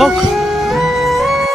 दीपक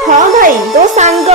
हाँ भाई तो सांग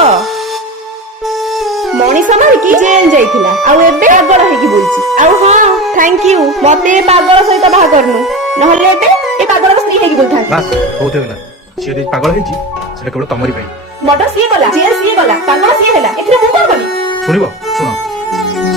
मनीष मारिकी जेल जाइथिला आउ एबे पागल होइकी बोलची आउ हाँ थैंक यू मते ए पागल सहित बाहा करनु नहले एबे ए पागल स्त्री हेकी बोलथा बस बहुत हो गला सी पागल है सेटा केवल तमरी पाई मर्डर सीए गला जेल सीए गला पागल सीए हैला एथिरे मु कोन कली शुणव शुण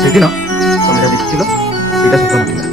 से दिन तुम जहाँ देखिल ସେଇଟା ସତ ନଥିଲା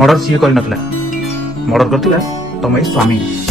ମର୍ଡର ସିଏ କରିନଥିଲା ମର୍ଡର କରିଥିଲା ତମ ଏଇ ସ୍ୱାମୀ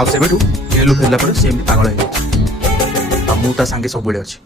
ଆଉ ସେବେଠୁ ଜେଲରୁ ଫେରିଲା ପରେ ସେ ଏମିତି ପାଗଳ ହେଇଯାଇଛି ଆଉ ମୁଁ ତା ସାଙ୍ଗେ ସବୁବେଳେ ଅଛି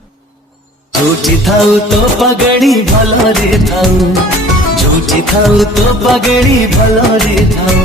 झूठी थाऊ तो पगड़ी भलो रे थाऊ झूठी थाऊ तो पगड़ी भलो रे थाऊ